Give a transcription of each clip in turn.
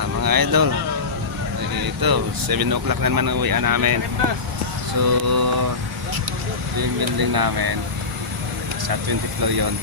Mga idol, ito 7 o'clock na naman ang uwian namin. So yung building namin sa 20 floor yon,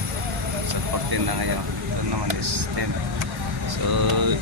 sa 14 na ngayon. Ito naman is 10. So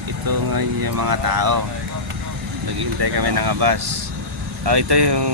ito ngayon yung mga tao, naghihintay kami ng bus. Ito yung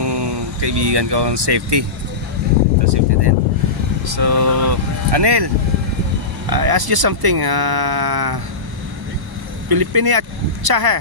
kaibigan ko, safety. Ito safety din. So Anel, I ask you something. Pilipino at Chahe.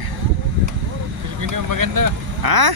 Filipino maganda. Ha?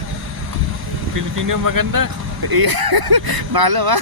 Filipino maganda. Malo ba?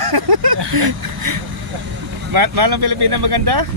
Malo Pilipino maganda?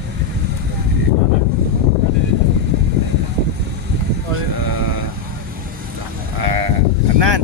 Anan.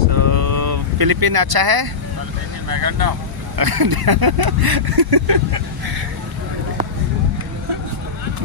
So, Pilipino at Chahe? Filipino maganda.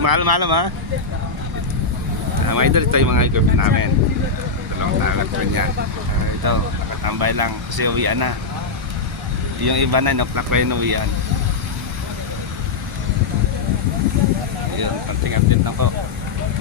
Malo ba? Mga idol, ito yung mga equipment namin. Dalawang tangat ko niya. Ito, nakatambay lang kasi uwian na. Yung iba na, no-clock pa yung uwian. Ayun, konting update na po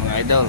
mga idol.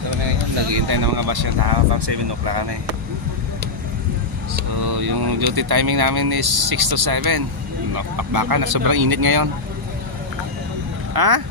Ito na yun, naghihintay ng mga bus yung tao pang 7 o'clock na eh. So, yung duty timing namin is 6 to 7. Bakbakan na, sobrang init ngayon. Ha?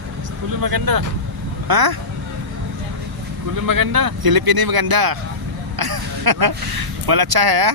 Kulo maganda. Ha? Kulo maganda. Filipino maganda. Wala Chahe ha?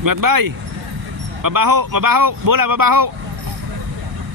Matbay. Mabaho, mabaho, bola, mabaho.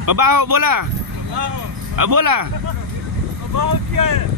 Mabaho, bola. Mabaho. Bola. Mabaho kaya.